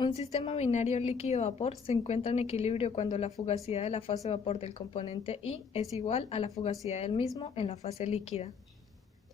Un sistema binario líquido-vapor se encuentra en equilibrio cuando la fugacidad de la fase vapor del componente I es igual a la fugacidad del mismo en la fase líquida.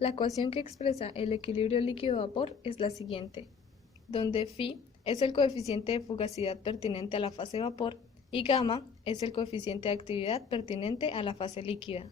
La ecuación que expresa el equilibrio líquido-vapor es la siguiente, donde phi es el coeficiente de fugacidad pertinente a la fase vapor y gamma es el coeficiente de actividad pertinente a la fase líquida.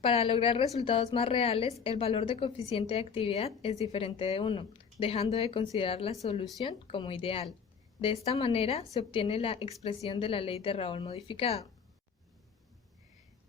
Para lograr resultados más reales, el valor de coeficiente de actividad es diferente de 1, dejando de considerar la solución como ideal. De esta manera se obtiene la expresión de la ley de Raoult modificada.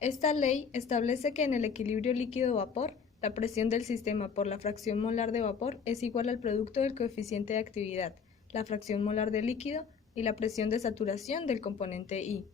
Esta ley establece que en el equilibrio líquido-vapor, la presión del sistema por la fracción molar de vapor es igual al producto del coeficiente de actividad, la fracción molar de líquido y la presión de saturación del componente I.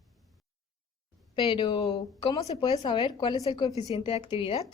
Pero, ¿cómo se puede saber cuál es el coeficiente de actividad?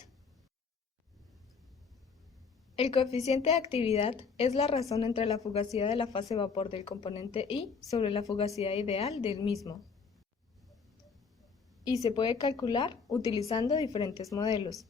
El coeficiente de actividad es la razón entre la fugacidad de la fase vapor del componente I sobre la fugacidad ideal del mismo. Y se puede calcular utilizando diferentes modelos.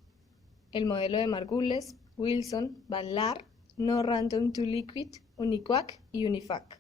El modelo de Margules, Wilson, Van Laar, No Random to Liquid, UNIQUAC y UNIFAC.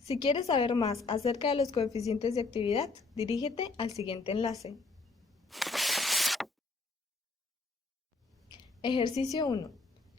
Si quieres saber más acerca de los coeficientes de actividad, dirígete al siguiente enlace. Ejercicio 1.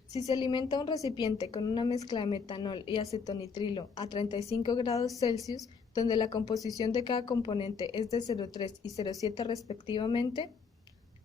Si se alimenta un recipiente con una mezcla de metanol y acetonitrilo a 35 grados Celsius, donde la composición de cada componente es de 0,3 y 0,7 respectivamente,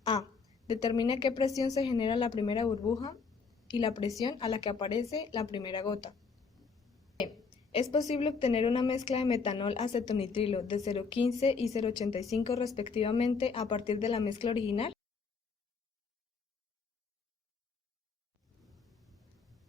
A. Determina qué presión se genera la primera burbuja y la presión a la que aparece la primera gota. B. ¿Es posible obtener una mezcla de metanol acetonitrilo de 0,15 y 0,85 respectivamente a partir de la mezcla original?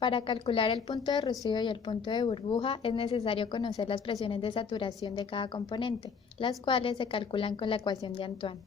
Para calcular el punto de rocío y el punto de burbuja es necesario conocer las presiones de saturación de cada componente, las cuales se calculan con la ecuación de Antoine.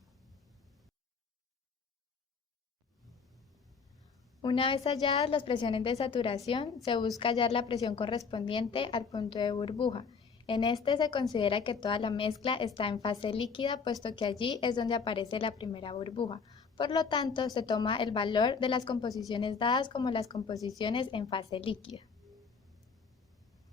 Una vez halladas las presiones de saturación, se busca hallar la presión correspondiente al punto de burbuja. En este se considera que toda la mezcla está en fase líquida, puesto que allí es donde aparece la primera burbuja. Por lo tanto, se toma el valor de las composiciones dadas como las composiciones en fase líquida.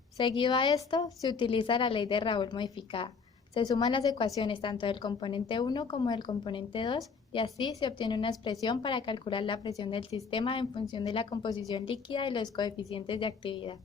Seguido a esto, se utiliza la ley de Raoult modificada. Se suman las ecuaciones tanto del componente 1 como del componente 2 y así se obtiene una expresión para calcular la presión del sistema en función de la composición líquida y los coeficientes de actividad.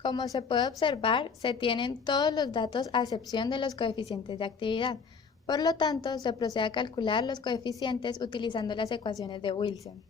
Como se puede observar, se tienen todos los datos a excepción de los coeficientes de actividad. Por lo tanto, se procede a calcular los coeficientes utilizando las ecuaciones de Wilson.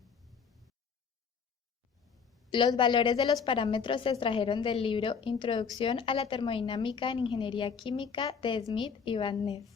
Los valores de los parámetros se extrajeron del libro Introducción a la termodinámica en ingeniería química de Smith y Van Ness.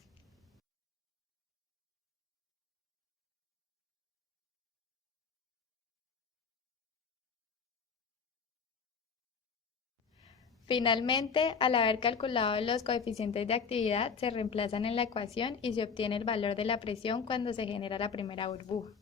Finalmente, al haber calculado los coeficientes de actividad, se reemplazan en la ecuación y se obtiene el valor de la presión cuando se genera la primera burbuja.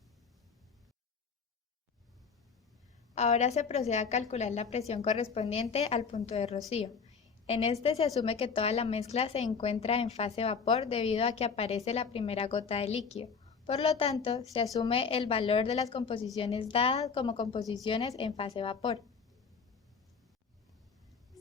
Ahora se procede a calcular la presión correspondiente al punto de rocío. En este se asume que toda la mezcla se encuentra en fase vapor debido a que aparece la primera gota de líquido. Por lo tanto, se asume el valor de las composiciones dadas como composiciones en fase vapor.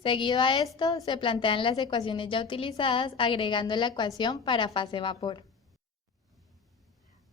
Seguido a esto, se plantean las ecuaciones ya utilizadas agregando la ecuación para fase vapor.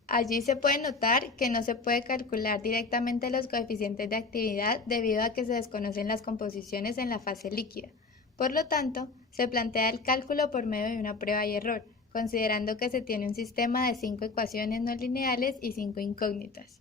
Allí se puede notar que no se puede calcular directamente los coeficientes de actividad debido a que se desconocen las composiciones en la fase líquida. Por lo tanto, se plantea el cálculo por medio de una prueba y error, considerando que se tiene un sistema de 5 ecuaciones no lineales y 5 incógnitas.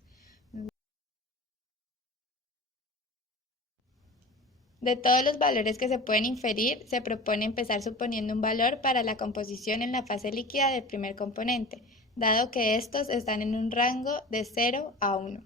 De todos los valores que se pueden inferir, se propone empezar suponiendo un valor para la composición en la fase líquida del primer componente, dado que estos están en un rango de 0 a 1.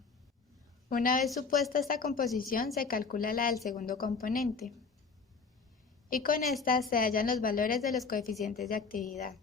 Una vez supuesta esta composición, se calcula la del segundo componente. Y con esta se hallan los valores de los coeficientes de actividad.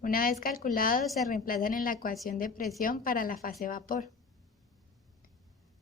Una vez calculados, se reemplazan en la ecuación de presión para la fase vapor.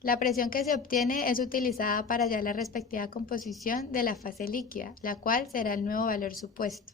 La presión que se obtiene es utilizada para hallar la respectiva composición de la fase líquida, la cual será el nuevo valor supuesto.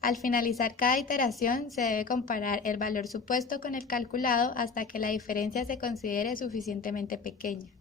Al finalizar cada iteración, se debe comparar el valor supuesto con el calculado hasta que la diferencia se considere suficientemente pequeña.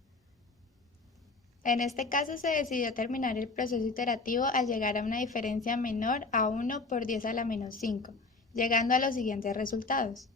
En este caso se decidió terminar el proceso iterativo al llegar a una diferencia menor a 1 por 10 a la menos 5, llegando a los siguientes resultados.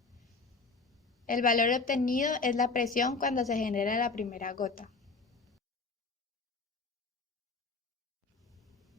El valor obtenido es la presión cuando se genera la primera gota.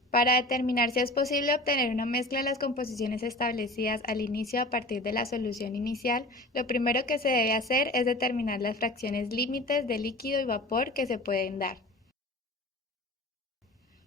Para determinar si es posible obtener una mezcla de las composiciones establecidas al inicio a partir de la solución inicial, lo primero que se debe hacer es determinar las fracciones límites de líquido y vapor que se pueden dar.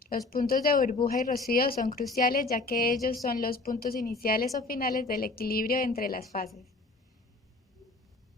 Los puntos de burbuja y rocío son cruciales ya que ellos son los puntos iniciales o finales del equilibrio entre las fases.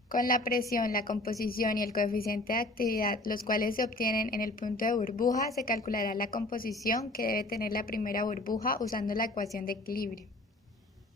Con la presión, la composición y el coeficiente de actividad, los cuales se obtienen en el punto de burbuja, se calculará la composición que debe tener la primera burbuja usando la ecuación de equilibrio.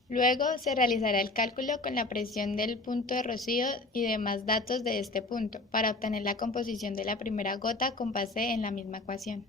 Luego se realizará el cálculo con la presión del punto de rocío y demás datos de este punto para obtener la composición de la primera gota con base en la misma ecuación.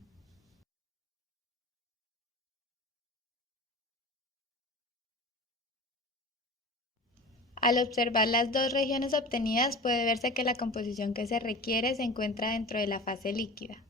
Al observar las dos regiones obtenidas puede verse que la composición que se requiere se encuentra dentro de la fase líquida.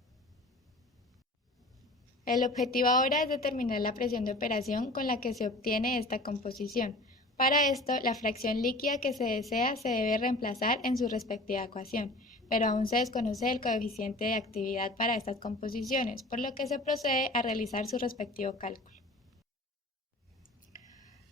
El objetivo ahora es determinar la presión de operación con la que se obtiene esta composición. Para esto, la fracción líquida que se desea se debe reemplazar en su respectiva ecuación, pero aún se desconoce el coeficiente de actividad para estas composiciones, por lo que se procede a realizar su respectivo cálculo.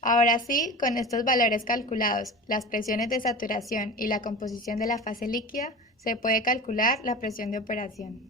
Ahora sí, con estos valores calculados, las presiones de saturación y la composición de la fase líquida, se puede calcular la presión de operación.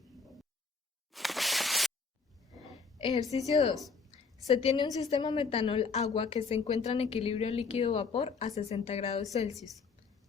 Ejercicio 2. Se tiene un sistema metanol-agua que se encuentra en equilibrio líquido-vapor a 60 grados Celsius.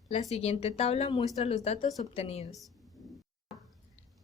La siguiente tabla muestra los datos obtenidos.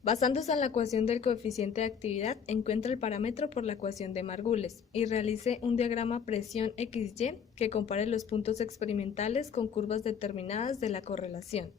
Basándose en la ecuación del coeficiente de actividad, encuentra el parámetro por la ecuación de Margules y realice un diagrama presión XY que compare los puntos experimentales con curvas determinadas de la correlación.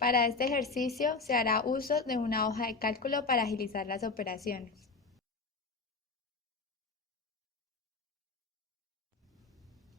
Para este ejercicio se hará uso de una hoja de cálculo para agilizar las operaciones.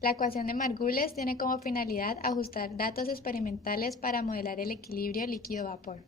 La ecuación de Margules tiene como finalidad ajustar datos experimentales para modelar el equilibrio líquido-vapor.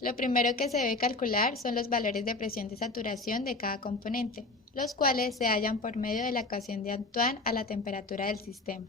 Lo primero que se debe calcular son los valores de presión de saturación de cada componente, los cuales se hallan por medio de la ecuación de Antoine a la temperatura del sistema.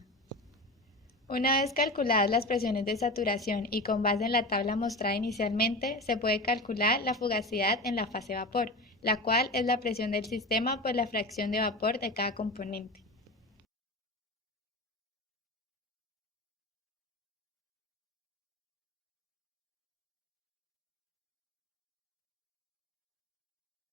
Una vez calculadas las presiones de saturación y con base en la tabla mostrada inicialmente, se puede calcular la fugacidad en la fase vapor, la cual es la presión del sistema por la fracción de vapor de cada componente.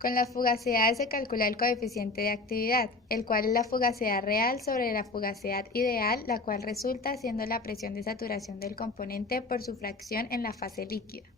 Con las fugacidades se calcula el coeficiente de actividad, el cual es la fugacidad real sobre la fugacidad ideal, la cual resulta siendo la presión de saturación del componente por su fracción en la fase líquida.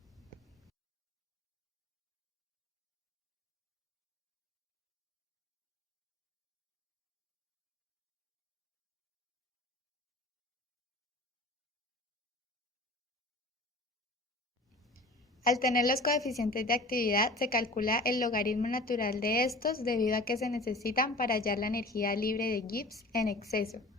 Al tener los coeficientes de actividad, se calcula el logaritmo natural de estos debido a que se necesitan para hallar la energía libre de Gibbs en exceso,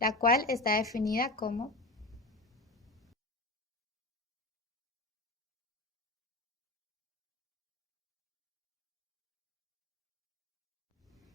la cual está definida como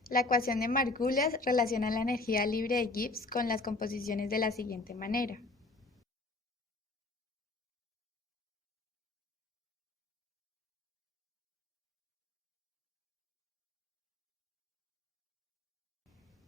la ecuación de Margules relaciona la energía libre de Gibbs con las composiciones de la siguiente manera.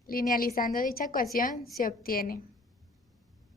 Linealizando dicha ecuación se obtiene,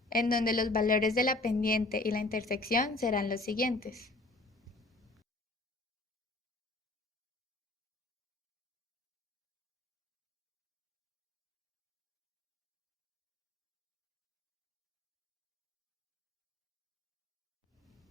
en donde los valores de la pendiente y la intersección serán los siguientes.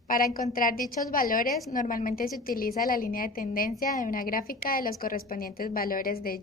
Para encontrar dichos valores, normalmente se utiliza la línea de tendencia de una gráfica de los correspondientes valores de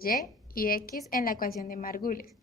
y x en la ecuación de Margules,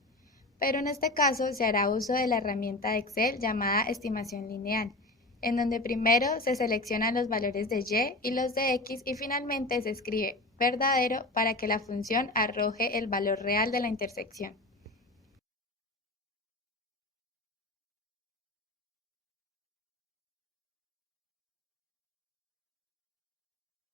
pero en este caso se hará uso de la herramienta de Excel llamada estimación lineal, en donde primero se seleccionan los valores de y y los de x y finalmente se escribe verdadero para que la función arroje el valor real de la intersección.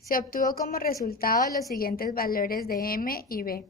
Se obtuvo como resultado los siguientes valores de m y b,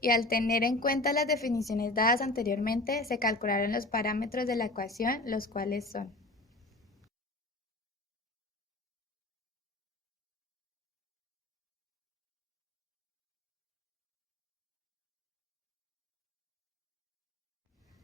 y al tener en cuenta las definiciones dadas anteriormente, se calcularon los parámetros de la ecuación, los cuales son: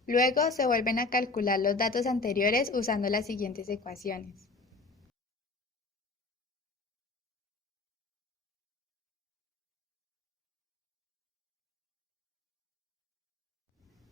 luego se vuelven a calcular los datos anteriores usando las siguientes ecuaciones.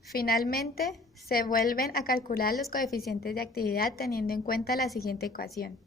Finalmente, se vuelven a calcular los coeficientes de actividad teniendo en cuenta la siguiente ecuación,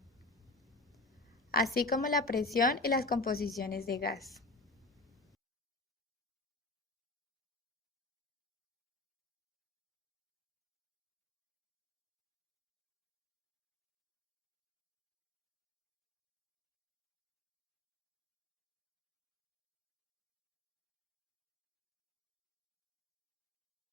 así como la presión y las composiciones de gas.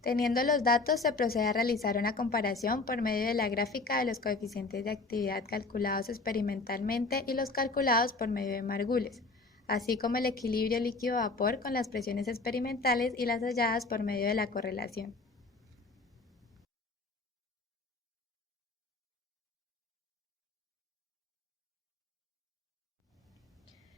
Teniendo los datos, se procede a realizar una comparación por medio de la gráfica de los coeficientes de actividad calculados experimentalmente y los calculados por medio de Margules, así como el equilibrio líquido-vapor con las presiones experimentales y las halladas por medio de la correlación.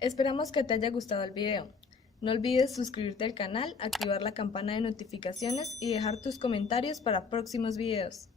Esperamos que te haya gustado el video. No olvides suscribirte al canal, activar la campana de notificaciones y dejar tus comentarios para próximos videos.